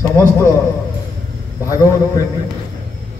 समस्त भागवत प्रेमी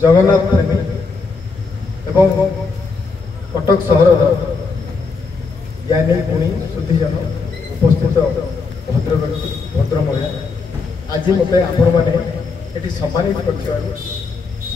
जगन्नाथ प्रेमी एवं कटक सहर ज्ञानी गुणी शुद्धिजन उपस्थित भद्र व्यक्ति भद्र महिला आज मत आपण मैंने सम्मानित कर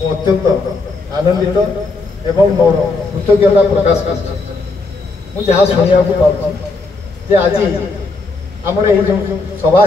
अत्यंत आनंदित एवं मोर कृतज्ञता प्रकाश कर जहाँ शुणा पाऊँ आज आमर जो सभा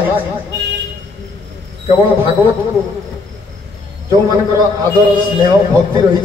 केवल भागवत को जो मानकर आदर स्नेह भक्ति रही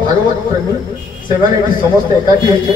भागवत प्रेमी से समस्त एकाठी होते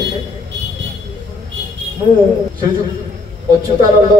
श्रीजुक्त अच्युतानंद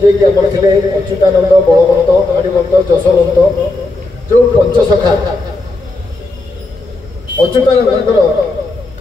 जे कि आम थे अच्युतानंद बलवंत हाड़ीवंत जशवंत जो पंचसखा अच्युतानंद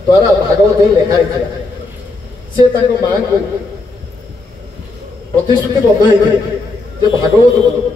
द्वारा भागवत ही लिखाई से माँ को प्रतिश्रुतिबद्ध होते भागवत को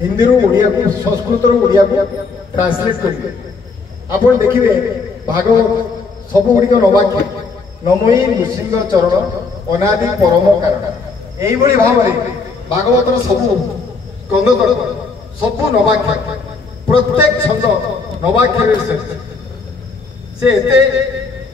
हिंदी ओडिया को संस्कृत ओडिया को ट्रांसलेट करेंगे आपण देखिए भागवत सबुगुड़िक नवाक्य नमयी नृसिंह चरण अनादि परम कारण यही भाव में भागवतर सबू स्कंद सबू नवाक्य प्रत्येक छंद नवाक्य से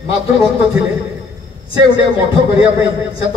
मातृभक्त थे से गोटे मठ करने से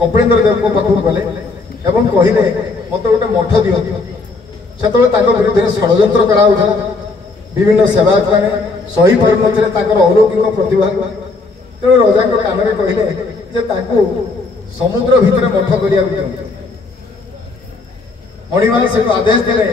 कपिलेन्द्र देव पाखक गले एवं कहले मत गोटे मठ दिखाँ से विरुद्ध षड्यंत्र करा विभिन्न सेवायत मैंने सही पार अलौकिक प्रतिभा तेणु रजा कान में कहले समुद्र भितर मठ करा मणिमा से आदेश देले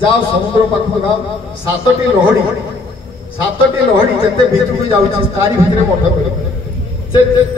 जाओ समुद्र पाखक जाओ सातटी लहड़ी जिते भितर जाऊँगी तारी भितर मठ कर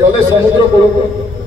गले समुद्र कूल को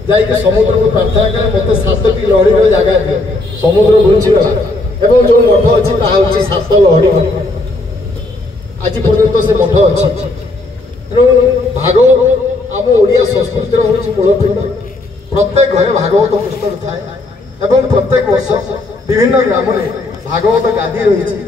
जाइए समुद्र को प्रार्थना करें मत सातटी लहड़ी जगह दिए समुद्र घुंचीगला एवं जो मठ अच्छी सात लहड़ी आज पर्यंत से मठ अच्छी तेणु भागवत आम ओडिया संस्कृतिर हूँ मूलपिंड प्रत्येक घरे भागवत पुस्तक थाए एवं प्रत्येक वर्ष विभिन्न ग्राम में भागवत गादी रही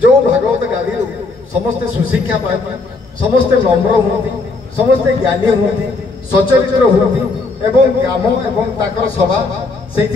जो भागवत गादी समस्ते सुशिक्षा पाती समस्ते नम्र हमें समस्ते ज्ञानी हमें सचरित्र हमें एवं ग्राम एवं ताकर सभा से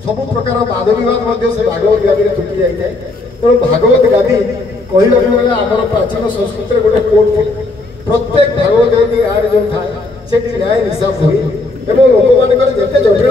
सब प्रकार वाद विवाद से भागवत गादी तुटी जाए तेणु भागवत गादी कहला बेले आमर प्राचीन संस्कृति गोटे कोर्ट थे प्रत्येक भागवत गादी गाँव जो थाए से न्याय हिसाब हुए एवं लोक मान जिते जटिल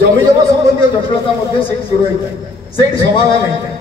जमीजमा संबंधी जटिलता दूर होता है से समाधान होता है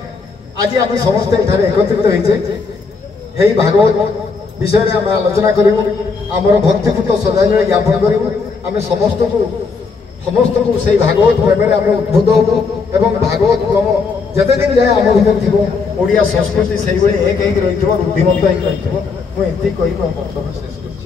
आज आम समस्त एठार एकत्रित होते भागवत विषय में आम आलोचना करूँ आमर भक्तिपूत श्रद्धांजलि ज्ञापन करूँ आम समस्त को से भागवत प्रेम आम उद्बुद्ध हूँ एवं भागवत क्रम जिते दिन जाए आम भर थी ओडिया संस्कृति से एक रही रुद्धिमंत रही मुझे कही शेष कर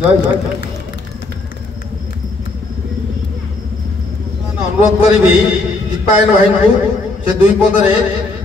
जय जय अनुरोध करी दीपायन भाई को से दुई पदरे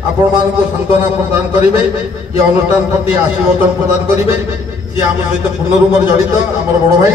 आपण मान सांत्वना प्रदान करेंगे ये अनुष्ठान प्रति आशीर्वादन प्रदान करेंगे सी आम सहित पूर्ण रूप से जड़ित आमर बड़ भाई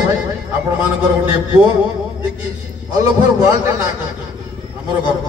आपण मान गोटे पुओ ऑल ओवर वर्ल्ड ना आमर गर्व।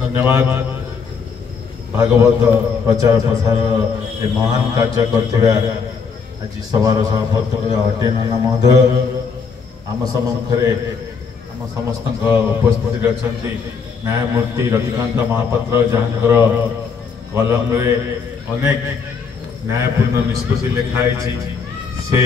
धन्यवाद भागवत प्रचार प्रसार ए महान कार्य करथिबा आज सभार सभापति हटे नाना महोदय आम सम्मुखरे आम समस्त उपस्थित अच्छा न्यायमूर्ति रतिकांत महापात्र जहाँकर कलम रे अनेक न्यायपूर्ण निष्पत्ति लिखाई से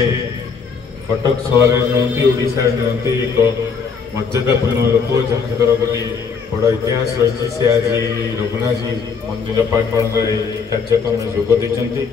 कटक सहर नुहति ओडिशा नुहति एक मर्यादापूर्ण लोक जहाँकर गोटे बड़ इतिहास रही से आज रघुनाथ जी मंदिर पाटण कार्यक्रम जोग देते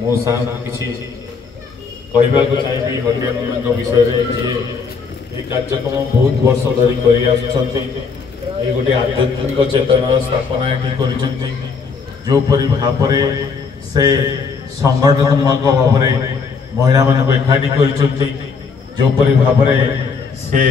मो किसी कहवा चाहिए हरियाणा विषय ये कार्यक्रम बहुत वर्ष धरी कर गोटे आध्यात्मिक चेतनार स्थापना ये जोपरी भाव से संगठनात्मक भाव महिला मान एकाठी करपरी भाव से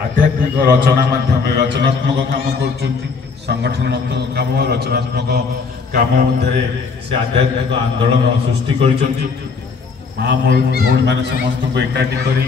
आध्यात्मिक रचना माध्यम रचनात्मक काम कर संगठनात्मक काम रचनात्मक काम मध्य से आध्यात्मिक आंदोलन सृष्टि कर माँ भौणी मैंने समस्त को एकाठी कर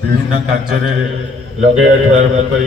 विभिन्न कार्य लगे आरंभ कर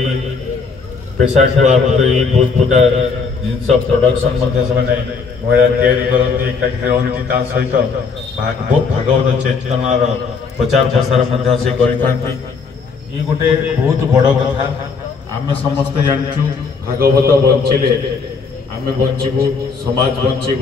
पेशा ठू आरंभ कर बहुत प्रकार जिनस प्रोडक्शन महिला तैयारी करती एकाठी रहती सहित भागवत चेतनार प्रचार प्रसार से ये गोटे बहुत बड़ कथा आम समस्ते जानचु भागवत बंचिले आम बंचबू समाज बंचब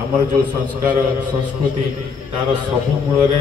आमर जो संस्कार संस्कृति तार सबु मूल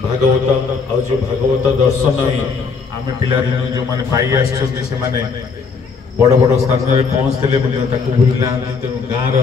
भागवत और जो भागवत दर्शन ही आम पिलादिन जो मैंने पाई आसछन्ति से माने बड़ बड़ स्थान में पहुँचते भूली ना तेणु गाँव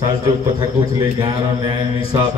सार जो कथा कहते गाँव न्याय निशाब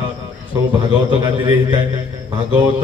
सब भागवत गादी होता है भागवत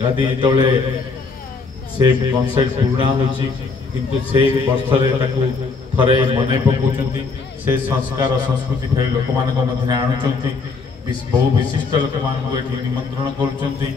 गादी जो से कनसेप्ट पुराणा होची किंतु से वर्ष थे मन पकाउछन्ति से संस्कार संस्कृति फेर लोक मान आणुचन्ति बहु विशिष्ट लोक मान निमंत्रण करुचन्ति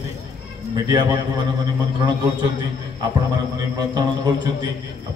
मीडिया बंधु मान निमंत्रण करुचन्ति आपण मान निमंत्रण करुचन्ति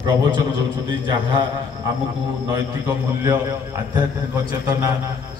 प्रवचन दउछन्ति जहाँ आमको नैतिक मूल्य आध्यात्मिक चेतना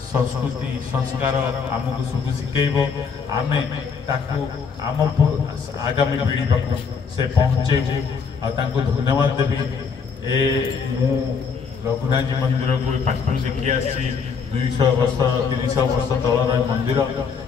संस्कृति संस्कार आमको सब शिखेब आम ताकू आम आगामी पीढ़ी पाक से पहुँचेबू आको धन्यवाद देवी ए मु रघुनाथ जी मंदिर को पाखु देखी आसी 200 वर्ष 300 वर्ष तलर मंदिर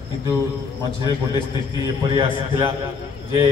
किंतु मझे गोटे स्थिति एपरी आसीथिला जे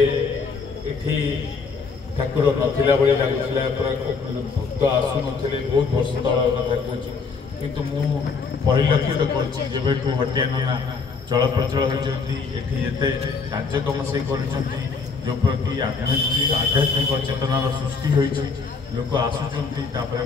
एठी ठाकुर नथिला बळे लागुथिला भक्त आसु नथिले बहुत वर्ष तलर कथा कहूँ किंतु मु परिलक्षित करछि जेबेठू हटियाना चलप्रचल होती एठी एते कार्यक्रम से करछन्ति जो प्रति आध्यात्मिक चेतनार सृष्टि होइछि लोक आसुचन्ति तापर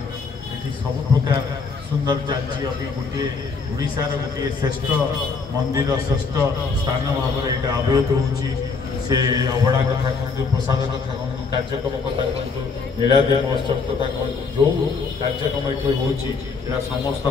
एठी सब प्रकार सुंदर चलछि अभी गोटे ओडिशार गोटे श्रेष्ठ मंदिर श्रेष्ठ स्थान भाव में यहाँ अभिवृत होउछि से अवड़ा कथा कहतु प्रसाद कथा कहतु कार्यक्रम कथा कहतु नीलाद्री महोत्सव कथा कहतु जो कार्यक्रम ये होगा समस्त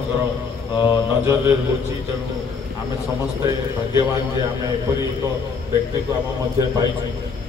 नजर में रोचे तेणु आम समस्ते भाग्यवान जे आम एपरी एक व्यक्ति को आम मध्य पाइछु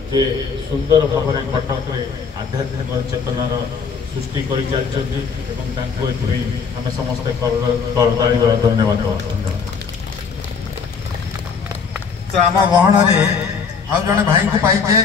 जे सुंदर भाव में कटक आध्यात्मिक चेतनार सृष्टि कर आम समस्ते करताली धन्यवाद। तो आम गहन आउ जड़े भाई को पाइचे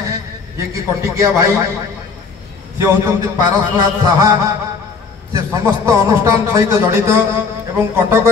ये कि कटिकिया भाई सी होती पारसनाथ साहा से समस्त अनुष्ठान सहित जड़ित एवं कटक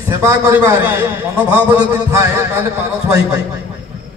सेवा करिबारे मनोभाव जदि थाए ताले पारस भाई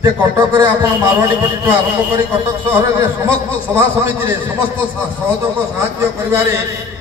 जे कटक मारवाड़ी पट्टू आरंभ कर कटक सहर में समस्त सभा समिति रे समस्त सहयोग साहाय्य करिबारे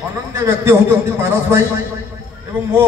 अनन्य व्यक्ति होती पारस भाई एवं मो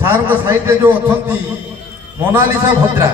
सार साइड जो अच्छा मोनालिसा भद्रा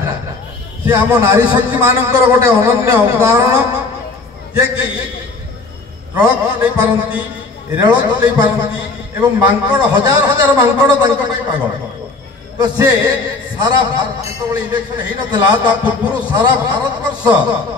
सी आम नारी शक्ति मानकर गोटे अनन्य उदाहरण जे कि ट्रक चलई पारती रेल चलई पारती एवं मांकड़ हजार हजार मांकड़ पागल तो से सारा भारत जो इलेक्शन हो ना पूर्व सारा भारतवर्ष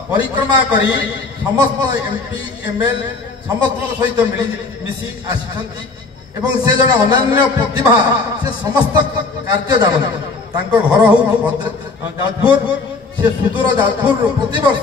परिक्रमा करी समस्त एमपी एमएल समस्त सहित मिसी आसी एवं से जन अनन्य प्रतिभा से समस्त कार्य जानते घर हो जाजपुर से सुदूर जाजपुर प्रतिवर्ष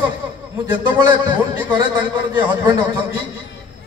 मुझे फोन टी करे हजबैंड अच्छा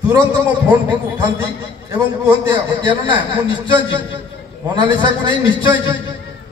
तुरंत मो फोन टी उठाती एवं कहते हटियान ना मुझे निश्चय जी मोनालिसा को नहीं निश्चय जी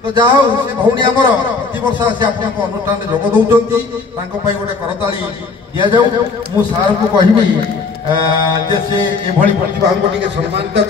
तो जहा से भौणी आमर प्रतिवर्ष आसी आपको अनुष्ठान जोग दौरान गोटे करताली दि जाऊ मु सार को कहबी जे से एभली प्रतिभा को टिके सम्मानित कर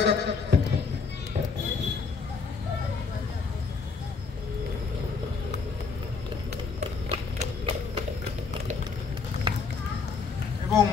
एवं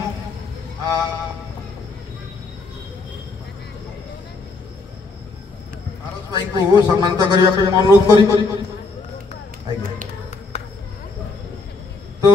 पारस भाई को सम्मानित करने अनुरोध कर तो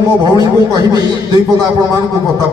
मो भौणी को कहबी दुई पद आपण को बता।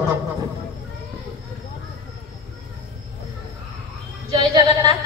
जय जगन्नाथ।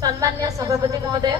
सम्मान्य सभापति महोदय,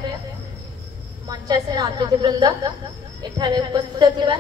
मंचासीन अतिथि वृंद, एठारे उपस्थित थिबा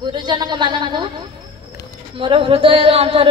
गुरुजन मानू मोर हृदय अंतर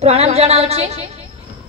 प्रणाम जनाउछि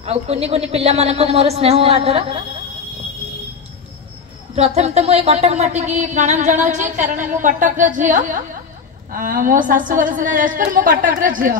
आ कुनी कुनी पिला मानक मोर स्नेह आदर। प्रथम तो मुझे कटक माटी की प्रणाम जनाउछि कारण मो कटक रो झियो मो शाशुघर सिना जाजपुर मो कटक रो झियो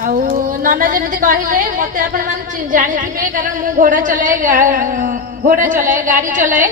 आ नना जेमिति कहिले मते आपण मान जानिथिबे कारण मो घोड़ा चलाए गाड़ी चलाए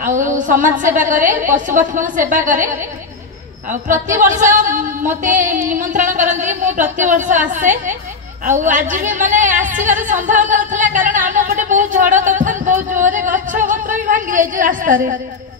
आ समाज सेवा करे पशु पक्षी सेवा करे आ प्रति वर्ष मते निमंत्रण करंती मो प्रति वर्ष आसे आज भी माने आसबार संभावना था कारण आम पटे बहुत झड़ तोफान बहुत जोरे गछ पत्र भी भांगी जाए रास्ता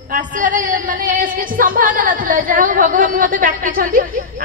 ଆସିବାରେ ମାନେ କିଛି ସମ୍ଭାବନା ନଥିଲା। ଯାହା ହଉ ଭଗବାନ ମତେ ଡାକିଛନ୍ତି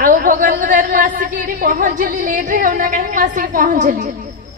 ଆଉ ଭଗବାନଙ୍କ ଦୟାରୁ ମୁଁ ଆସିକି ଏଠି ପହଞ୍ଚିଲି। ଲେଟ୍ରେ ହେଉନା କାହିଁକି ମୁଁ ଆସିକି ପହଞ୍ଚିଲି।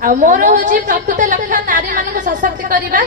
ଆଉ ମୋର ହଉଛି ପ୍ରକୃତ ଲକ୍ଷ୍ୟ ନାରୀ ମାନଙ୍କୁ ସଶକ୍ତି କରିବା।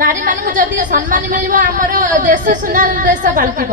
ନାରୀ ମାନଙ୍କୁ ଯଦି ସମ୍ମାନ ମିଳିବ ଆମର ଦେଶ ସୁନାର ଦେଶ ପାଲଟିବ।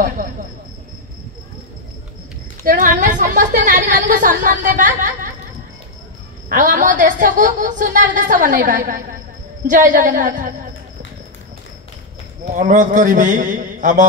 ତେଣୁ ଆମେ ସମସ୍ତେ ନାରୀ ମାନଙ୍କୁ ସମ୍ମାନ ଦେବା ଆଉ ଆମ ଦେଶକୁ ସୁନାର ଦେଶ ବନେଇବା। ଜୟ ଜଗନ୍ନାଥ। ମୁଁ ଅନୁରୋଧ କରିବି ଆମ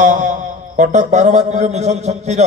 କଟକ ବାରବାଟୀର ମିଶନ ଶକ୍ତିର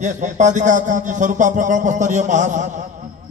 ଯିଏ ସମ୍ପାଦିକା ଅଛନ୍ତି ସ୍ୱରୂପା ପ୍ରକଳ୍ପ ସ୍ତରୀୟ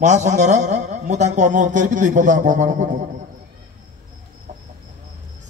ମହାସଂଘର, ମୁଁ ତାଙ୍କୁ ଅନୁରୋଧ କରିବି 2 ପଦ ଆପଣମାନଙ୍କୁ।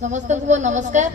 ସମସ୍ତଙ୍କୁ ନମସ୍କାର।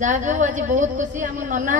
ଯାହା ବି ହଉ ଆଜି ବହୁତ ଖୁସି ଆମ ନନା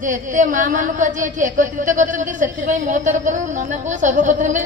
ଯେ ଏତେ ମା ମାନଙ୍କୁ ଆଜି ଏଠି ଏକତ୍ରିତ କରିଛନ୍ତି। ସେଥିପାଇଁ ମୋ ତରଫରୁ ନନାକୁ ସର୍ବପ୍ରଥମେ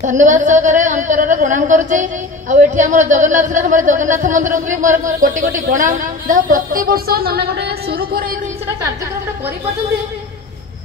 ଧନ୍ୟବାଦ ସହକାରେ ଅନ୍ତରର ପ୍ରଣାମ କରୁଛି। ଆଉ ଏଠି ଆମର ଜଗନ୍ନାଥ ମନ୍ଦିରକୁ ବି ମୋର କୋଟି କୋଟି ପ୍ରଣାମ। ଯାହା ପ୍ରତିବର୍ଷ ନନା ଗୋଟେ ସୁରୁଖୁରୁରେ ଏଇ ଜିନିଷଟା କାର୍ଯ୍ୟକ୍ରମଟା କରିପାରୁଛନ୍ତି।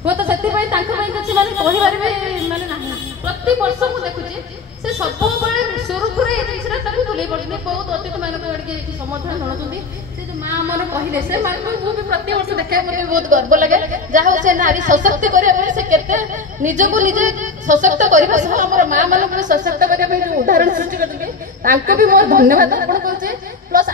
ହୁଏତ ସେଥିପାଇଁ ତାଙ୍କ ପାଇଁ କିଛି ମାନେ କହିବାର ବି ମାନେ ନାହିଁ। ପ୍ରତିବର୍ଷ ମୁଁ ଦେଖୁଛି ସେ ସବୁବେଳେ ସୁରୁଖୁରୁରେ ଏଇ ଜିନିଷଟା ତାକୁ ତୁଲେଇ ପଡୁଛନ୍ତି। ବହୁତ ଅତିଥି ମାନଙ୍କୁ ଏଠି ସମର୍ଥନ ଜଣାଉଛନ୍ତି। ସେ ଯୋଉ ମା ଆମର କହିଲେ ସେ ମାନଙ୍କୁ ମୁଁ ବି ପ୍ରତିବର୍ଷ ଦେଖିବାକୁ ମୋତେ ବହୁତ ଗର୍ବ ଲାଗେ। ଯାହା ହଉ ସେ ନାରୀ ସଶକ୍ତି କରିବା ପାଇଁ ସେ କେତେ ନିଜକୁ ନିଜେ ସଶକ୍ତ କରିବା ସହ ଆମର ମା ମାନଙ୍କୁ ବି ସଶକ୍ତ କରିବା ପାଇଁ ଯୋଉ ଉଦାହରଣ ସୃଷ୍ଟି କରିଛନ୍ତି ତାଙ୍କୁ ବି ମୋର ଧନ୍ୟବାଦ ଅର୍ପଣ କରୁଛି। ପ୍ଲସ୍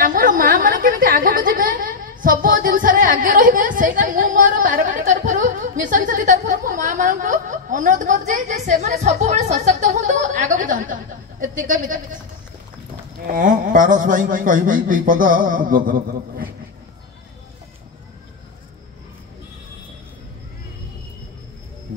ଆମର ମା ମାନେ କେମିତି ଆଗକୁ ଯିବେ ସବୁ ଜିନିଷରେ ଆଗେ ରହିବେ ସେଇଟା ମୁଁ ମୋର ବାରବାଟୀ ତରଫରୁ ମିଶନ ଶକ୍ତି ତରଫରୁ ମୋ ମା ମାନଙ୍କୁ ଅନୁରୋଧ କରୁଛି ଯେ ସେମାନେ ସବୁବେଳେ ସଶକ୍ତ ହୁଅନ୍ତୁ, ଆଗକୁ ଯାଆନ୍ତୁ। ଏତିକି କହିବି। ମୁଁ ପାରସ ଭାଇଙ୍କୁ କହିବି 2 ପଦ।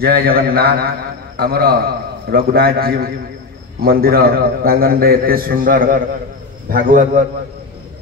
जय जगन्नाथ। आमर रघुनाथ जी मंदिर प्रांगण में एते सुंदर भागवत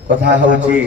कथा होची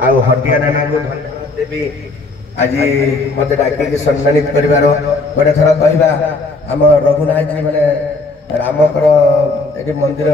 आ हटिया नाना को धन्यवाद देवी। आज मत डाक सम्मानित करिवार गोटे थर कहवा आम रघुनाथ जी माने रामकर ये मंदिर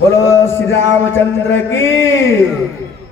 बोलो श्री रामचंद्र की,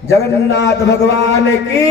जगन्नाथ भगवान की।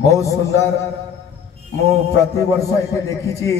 बहुत सुंदर। मु प्रति वर्ष ये देखी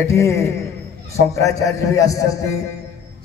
एठी शंकराचार्य भी आसचंती।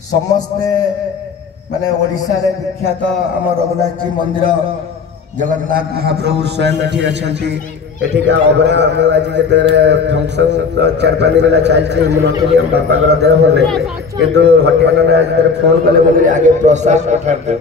समस्ते माने ओडिशा रे विख्यात आम रघुनाथ जी मंदिर जगन्नाथ महाप्रभु स्वयं एठी अछंती। एठिका अबरा हम आज जेते फंक्शन 4-5 दिन ला चलछि मुनकली हम बापा कर देह होले किंतु हटियाना आज फोन कले मुझे आगे प्रसाद पठाते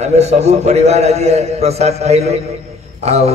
हमें सब परिवार आज प्रसाद खाइलु। आउ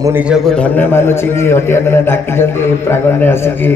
मु निजको धन्य मानुछि कि हटियाना डाकी जंती प्रांगण में आसिकी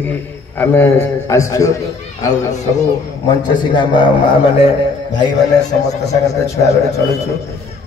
आमे आसछु। आउ सब मंचशिला माँ माने भाई माने समस्त संगत छुआ बेले चलुछु।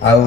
आउ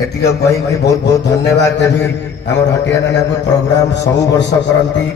एतिक कहि बहुत बहुत धन्यवाद देवी। आमर हटियाना को प्रोग्राम सब वर्ष करती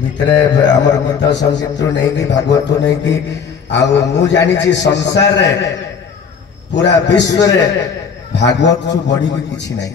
भितरे आमर गीत संगीत नहीं कि भागवत नहीं कि आउ मु जानी संसार रे पूरा विश्व रे भागवत सु बड़ी की किछि नहीं।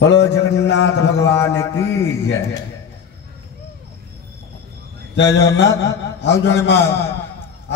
बोलो जगन्नाथ भगवान की जय। जय जगन्नाथ। आउ जने मां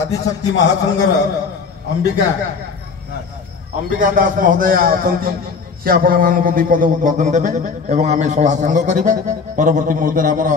आदिशक्ति महासंघर अंबिका दास महोदय अछंती। से आपण मानको 2 पद उद्बोधन देबे एवं आमे सभा संग करिबा। परवर्ती मुहूर्त हमर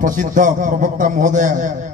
प्रसिद्ध प्रवक्ता महोदय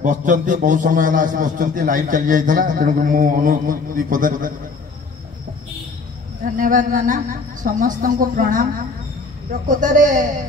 बसचंती। बहुत समय आसी बसचंती लाइन चली जाइतला तेणु मु अनुरोध 2 पद। धन्यवाद नाना। समस्त को प्रणाम। प्रकृत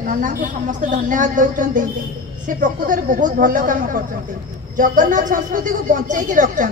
नना को समस्त धन्यवाद दौरान से प्रकृत बहुत भल काम कर जगन्नाथ संस्कृति को बंचेकी रखते।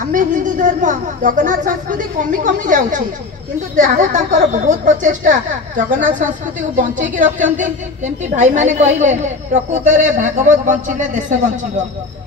आम हिंदू धर्म जगन्नाथ संस्कृति कमी कमी जाऊँगी किंतु जहाँ बहुत प्रचेषा जगन्नाथ संस्कृति को बंचेकी रखते। जमी भाई मैंने कहले प्रकृत भागवत बंचिले देश बंचब।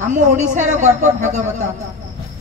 आम ओडिशार गर्व भागवत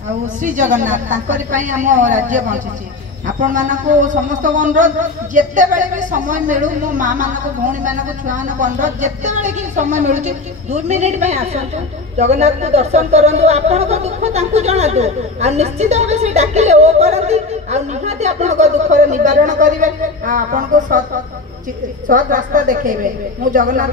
आउ श्री जगन्नाथ आम राज्य बंची। आपण मानक समस्त अनुरोध जिते बड़े भी समय मिलू मो माँ मानक भौणी मानक छुआ मानक अनुरोध जिते बड़े कि समय मिलूँ 2 मिनिट आसतु जगन्नाथ को दर्शन करूँ। आपण दुख तांकु जणातु आ निश्चित भाव से डाकिले ओ करती आ निहाती आपण दुखर निवारण करेंगे आपण को सत रास्ता देखेबे। मु जगन्नाथ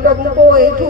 प्रभु को एठू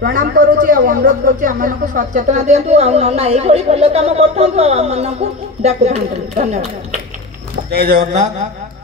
प्रणाम करुच्ची अनुरोध करुच्ची आम सचेतना दिंतु आ नना यही भल कम करूँ आम डाकू। धन्यवाद। जय जगन्नाथ।